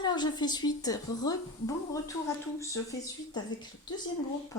Alors, je fais suite. Bon retour à tous. Je fais suite avec le deuxième groupe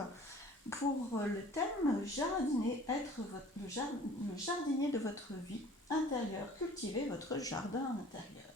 pour le thème jardiner, être le jardinier de votre vie intérieure. Cultivez votre jardin intérieur.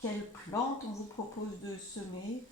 Quelles plantes on vous propose de semer,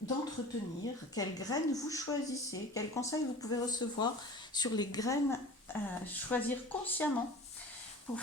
d'entretenir, quelles graines vous choisissez, quels conseils vous pouvez recevoir sur les graines à choisir consciemment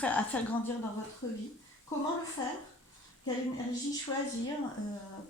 à faire grandir dans votre vie. Comment le faire? Quelle énergie choisir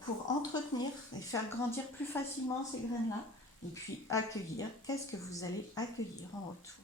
pour entretenir et faire grandir plus facilement ces graines-là? Et puis accueillir. Qu'est-ce que vous allez accueillir en retour?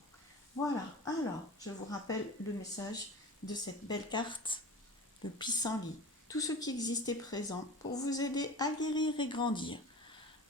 Voilà. Alors, je vous rappelle le message de cette belle carte, le pissenlit. Tout ce qui existe est présent pour vous aider à guérir et grandir.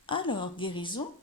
Alors, guérison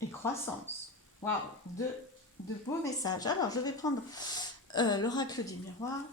et croissance. Waouh, de beaux messages. Alors, je vais prendre l'oracle des miroirs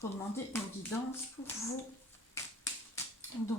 pour demander une guidance pour vous. Donc,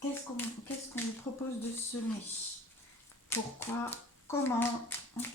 qu'est-ce qu'on vous propose de semer? Pourquoi? Comment?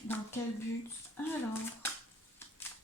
Dans quel but? Alors,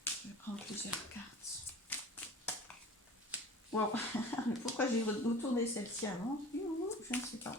je vais prendre plusieurs cartes. Wow. Pourquoi j'ai retourné celle-ci avant? Je ne sais pas.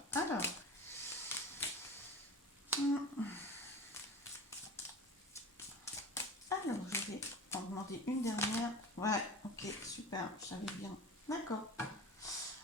Alors, je vais en demander une dernière. Ouais, ok, super, je savais bien. D'accord.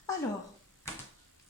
Alors,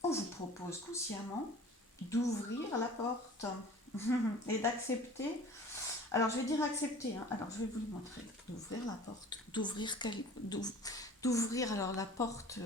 on vous propose consciemment d'ouvrir la porte et d'accepter. Alors, je vais dire accepter. Alors, je vais vous le montrer. D'ouvrir la porte. D'ouvrir alors la porte.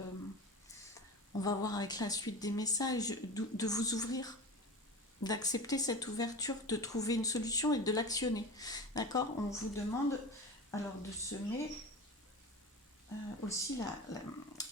On va voir avec la suite des messages. De vous ouvrir. D'accepter cette ouverture, de trouver une solution et de l'actionner. D'accord? On vous demande alors de semer aussi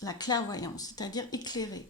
la clairvoyance, c'est-à-dire éclairer.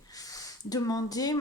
Demander,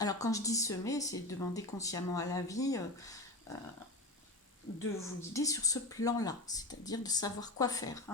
alors quand je dis semer, c'est demander consciemment à la vie de vous guider sur ce plan-là, c'est-à-dire de savoir quoi faire,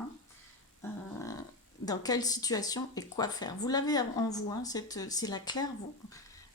dans quelle situation et quoi faire. Vous l'avez en vous, c'est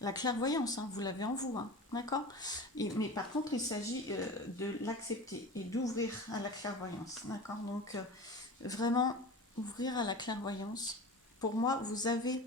la clairvoyance, vous l'avez en vous, d'accord? Mais par contre, il s'agit de l'accepter et d'ouvrir à la clairvoyance, d'accord? Donc, vraiment, ouvrir à la clairvoyance. Pour moi, vous avez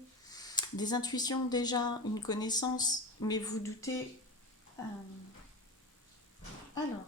des intuitions déjà, une connaissance, mais vous doutez. Alors,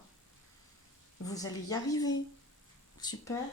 vous allez y arriver. Super.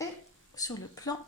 Et sur le plan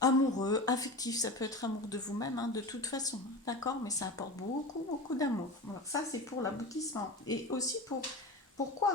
amoureux, affectif, ça peut être amour de vous-même, de toute façon, d'accord? Mais ça apporte beaucoup, beaucoup d'amour. Alors ça, c'est pour l'aboutissement. Et aussi pour pourquoi,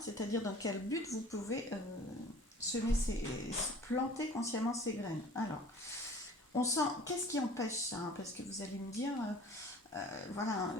c'est-à-dire dans quel but vous pouvez planter consciemment ces graines. Alors, on sent, qu'est-ce qui empêche ça? Parce que vous allez me dire, voilà,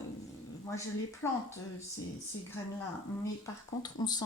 moi je les plante, ces graines-là, mais par contre, on sent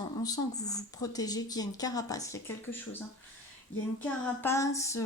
que vous vous protégez, qu'il y a une carapace, il y a quelque chose. Il y a une carapace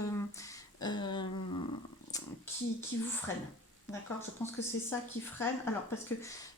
qui vous freine. D'accord? Je pense que c'est ça qui freine. Alors, parce que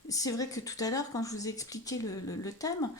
c'est vrai que tout à l'heure, quand je vous ai expliqué le thème,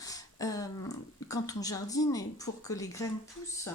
quand on jardine, et pour que les graines poussent,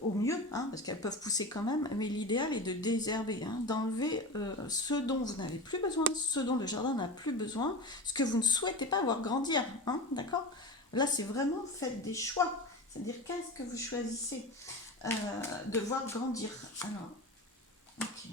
au mieux, parce qu'elles peuvent pousser quand même, mais l'idéal est de désherber, d'enlever ce dont vous n'avez plus besoin, ce dont le jardin n'a plus besoin, ce que vous ne souhaitez pas voir grandir, d'accord? Là, c'est vraiment faites des choix, c'est-à-dire qu'est-ce que vous choisissez de voir grandir. Alors, ok,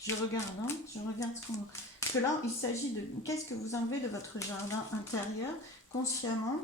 je regarde ce qu'on... Parce que là, il s'agit de qu'est-ce que vous enlevez de votre jardin intérieur consciemment.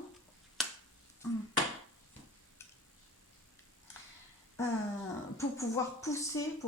Pour pouvoir pousser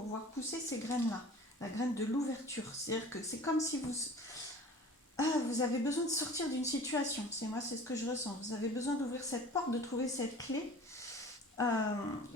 ces graines-là, la graine de l'ouverture. C'est-à-dire que c'est comme si vous avez besoin de sortir d'une situation. C'est ce que je ressens. Vous avez besoin d'ouvrir cette porte, de trouver cette clé.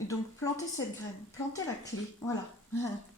Donc planter cette graine, planter la clé, voilà.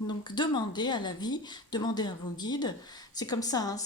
Donc demandez à la vie, demandez à vos guides. C'est comme ça,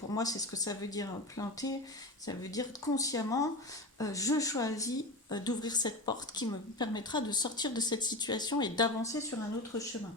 pour moi c'est ce que ça veut dire planter. Ça veut dire consciemment, je choisis d'ouvrir cette porte qui me permettra de sortir de cette situation et d'avancer sur un autre chemin.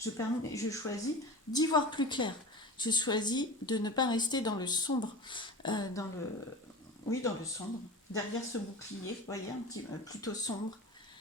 Je choisis d'y voir plus clair. Je choisis de ne pas rester dans le sombre, dans le sombre, derrière ce bouclier, vous voyez, un petit plutôt sombre.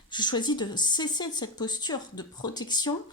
Je choisis de cesser cette posture de protection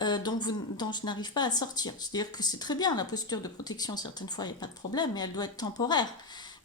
dont je n'arrive pas à sortir. C'est-à-dire que c'est très bien la posture de protection, certaines fois il n'y a pas de problème, mais elle doit être temporaire.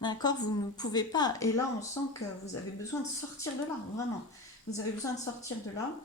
D'accord? Vous ne pouvez pas. Et là, on sent que vous avez besoin de sortir de là, vraiment. Vous avez besoin de sortir de là.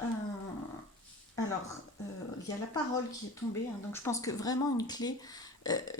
Euh, alors, il y a la parole qui est tombée, hein, donc je pense que vraiment une clé.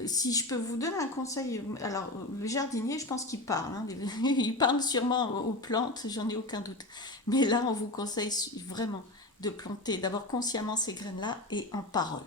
Si je peux vous donner un conseil, alors le jardinier, je pense qu'il parle, hein, il parle sûrement aux plantes, j'en ai aucun doute. Mais là, on vous conseille vraiment de planter d'abord consciemment ces graines-là et en parole.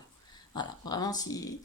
Voilà, vraiment, si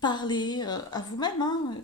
parlez à vous-même, hein,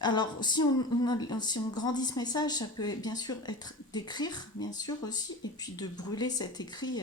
alors, si on grandit ce message, ça peut bien sûr être d'écrire, bien sûr aussi, et puis de brûler cet écrit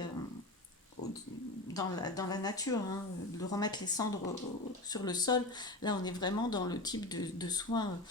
dans la nature, hein, de remettre les cendres sur le sol. Là, on est vraiment dans le type de soins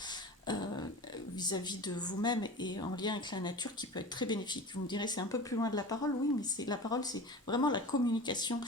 vis-à-vis de vous-même et en lien avec la nature qui peut être très bénéfique. Vous me direz, c'est un peu plus loin de la parole, oui, mais la parole, c'est vraiment la communication.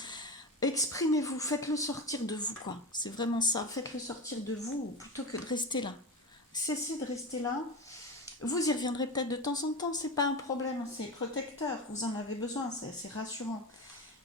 Exprimez-vous, faites-le sortir de vous, quoi. C'est vraiment ça, faites-le sortir de vous plutôt que de rester là. Cessez de rester là. Vous y reviendrez peut-être de temps en temps, c'est pas un problème, c'est protecteur, vous en avez besoin, c'est rassurant.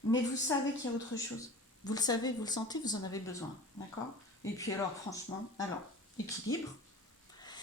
Mais vous savez qu'il y a autre chose. Vous le savez, vous le sentez, vous en avez besoin, d'accord? Et puis alors, franchement, alors, équilibre.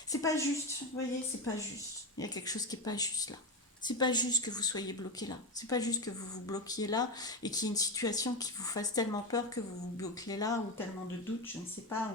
C'est pas juste, vous voyez, c'est pas juste. Il y a quelque chose qui est pas juste là. C'est pas juste que vous soyez bloqué là. C'est pas juste que vous vous bloquiez là et qu'il y ait une situation qui vous fasse tellement peur que vous vous bloquez là ou tellement de doutes, je ne sais pas,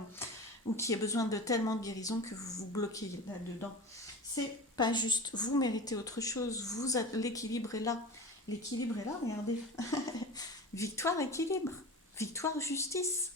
ou qui ait besoin de tellement de guérison que vous vous bloquez là-dedans. C'est pas juste. Vous méritez autre chose. L'équilibre est là. L'équilibre est là, regardez. Victoire, équilibre. Victoire, justice.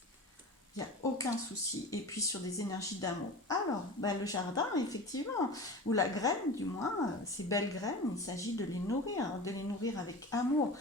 Il n'y a aucun souci. Et puis sur des énergies d'amour. Alors, bah, le jardin, effectivement, ou la graine, du moins, ces belles graines, il s'agit de les nourrir avec amour.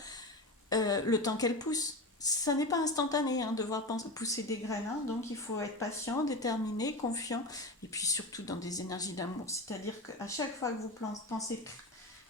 Le temps qu'elles poussent. Ça n'est pas instantané hein, de voir pousser des graines, hein, donc il faut être patient, déterminé, confiant, et puis surtout dans des énergies d'amour. C'est-à-dire qu'à chaque fois que vous pensez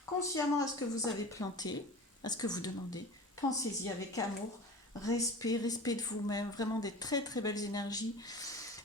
consciemment à ce que vous avez planté, à ce que vous demandez, pensez-y avec amour, respect de vous-même, vraiment des très très belles énergies.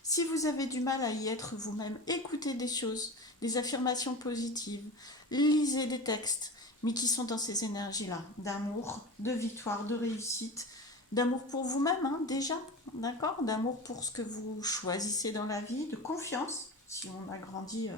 Si vous avez du mal à y être vous-même, écoutez des choses, des affirmations positives, lisez des textes, mais qui sont dans ces énergies-là, d'amour, de victoire, de réussite, d'amour pour vous-même, hein, déjà, d'accord? D'amour pour ce que vous choisissez dans la vie, de confiance, si on a grandi,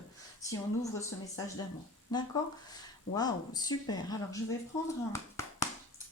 si on ouvre ce message d'amour, d'accord? Waouh, super. Alors, je vais prendre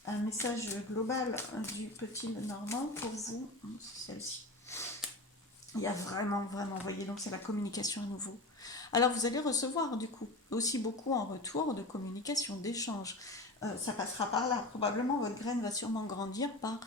un message global du petit Normand pour vous, c'est celle-ci. Il y a vraiment, vous voyez, donc c'est la communication à nouveau. Alors vous allez recevoir du coup aussi beaucoup en retour de communication, d'échange. Ça passera par là. Probablement votre graine va sûrement grandir par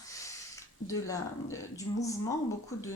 du mouvement, beaucoup de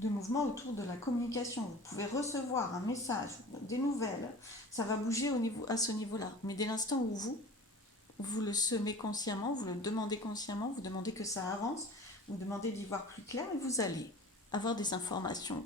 mouvements autour de la communication. Vous pouvez recevoir un message, des nouvelles. Ça va bouger à ce niveau-là. Mais dès l'instant où vous le semez consciemment, vous le demandez consciemment, vous demandez que ça avance, vous demandez d'y voir plus clair et vous allez avoir des informations.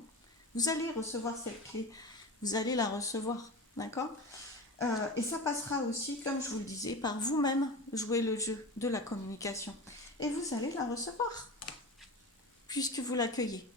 Vous allez recevoir cette clé, vous allez la recevoir, d'accord? Et ça passera aussi, comme je vous le disais, par vous-même jouer le jeu de la communication. Et vous allez la recevoir, puisque vous l'accueillez,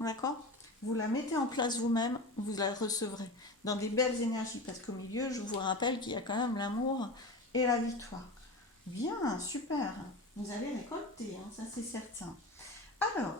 d'accord? Vous la mettez en place vous-même, vous la recevrez dans des belles énergies, parce qu'au milieu, je vous rappelle qu'il y a quand même l'amour et la victoire. Bien, super. Vous allez récolter, hein, ça c'est certain. Alors,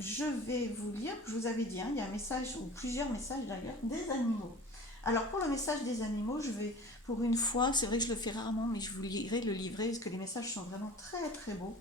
je vais vous lire, je vous avais dit, hein, il y a un message, ou plusieurs messages d'ailleurs, des animaux. Alors pour le message des animaux, je vais, pour une fois, c'est vrai que je le fais rarement, mais je vous lirai le livret, parce que les messages sont vraiment très très beaux.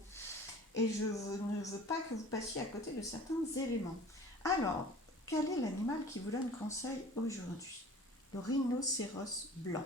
Et je ne veux pas que vous passiez à côté de certains éléments. Alors, quel est l'animal qui vous donne conseil aujourd'hui? Le rhinocéros blanc.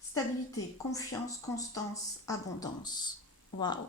Stabilité, confiance, constance, abondance. Waouh!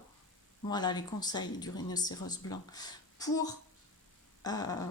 Voilà les conseils du rhinocéros blanc pour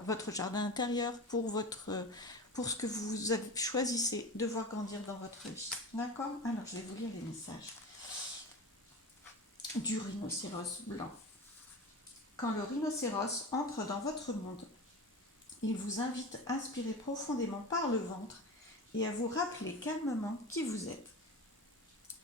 votre jardin intérieur, pour ce que vous choisissez de voir grandir dans votre vie. D'accord? Alors, je vais vous lire les messages du rhinocéros blanc. Quand le rhinocéros entre dans votre monde, il vous invite à inspirer profondément par le ventre et à vous rappeler calmement qui vous êtes.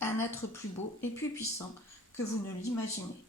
Un être plus beau et plus puissant que vous ne l'imaginez.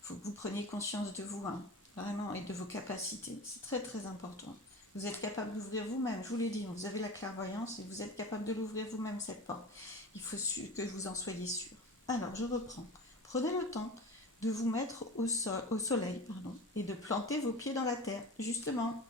Il faut que vous preniez conscience de vous, hein, vraiment, et de vos capacités. C'est très très important. Vous êtes capable d'ouvrir vous-même, je vous l'ai dit, vous avez la clairvoyance et vous êtes capable de l'ouvrir vous-même cette porte. Il faut que vous en soyez sûr. Alors, je reprends. Prenez le temps de vous mettre au soleil, pardon, et de planter vos pieds dans la terre, justement.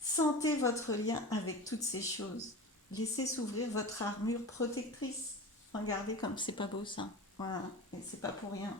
Sentez votre lien avec toutes ces choses. Laissez s'ouvrir votre armure protectrice. Regardez comme c'est pas beau ça. Voilà, et c'est pas pour rien.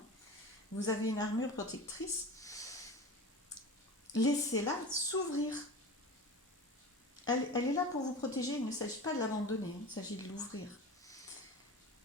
Vous avez une armure protectrice. Laissez-la s'ouvrir. Elle est là pour vous protéger. Il ne s'agit pas de l'abandonner, il s'agit de l'ouvrir.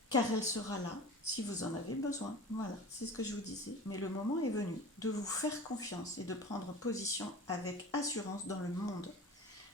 Car elle sera là si vous en avez besoin. Voilà, c'est ce que je vous disais. Mais le moment est venu de vous faire confiance et de prendre position avec assurance dans le monde.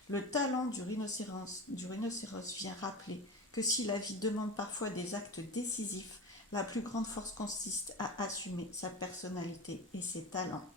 Le talent du rhinocéros vient rappeler que si la vie demande parfois des actes décisifs, la plus grande force consiste à assumer sa personnalité et ses talents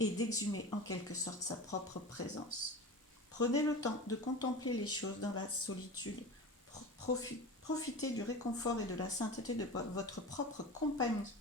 et d'exhumer en quelque sorte sa propre présence. Prenez le temps de contempler les choses dans la solitude. Profitez du réconfort et de la sainteté de votre propre compagnie.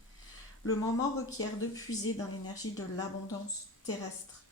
Le moment requiert de puiser dans l'énergie de l'abondance terrestre.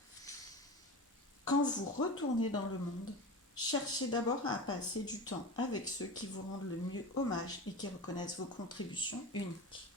Quand vous retournez dans le monde, cherchez d'abord à passer du temps avec ceux qui vous rendent le mieux hommage et qui reconnaissent vos contributions uniques.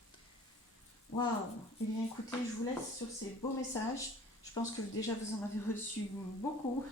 Waouh! Eh bien écoutez, je vous laisse sur ces beaux messages. Je pense que déjà vous en avez reçu beaucoup,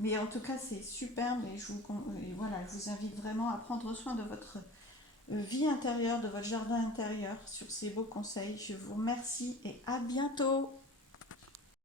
mais en tout cas c'est superbe et je vous invite vraiment à prendre soin de votre vie intérieure, de votre jardin intérieur sur ces beaux conseils. Je vous remercie et à bientôt!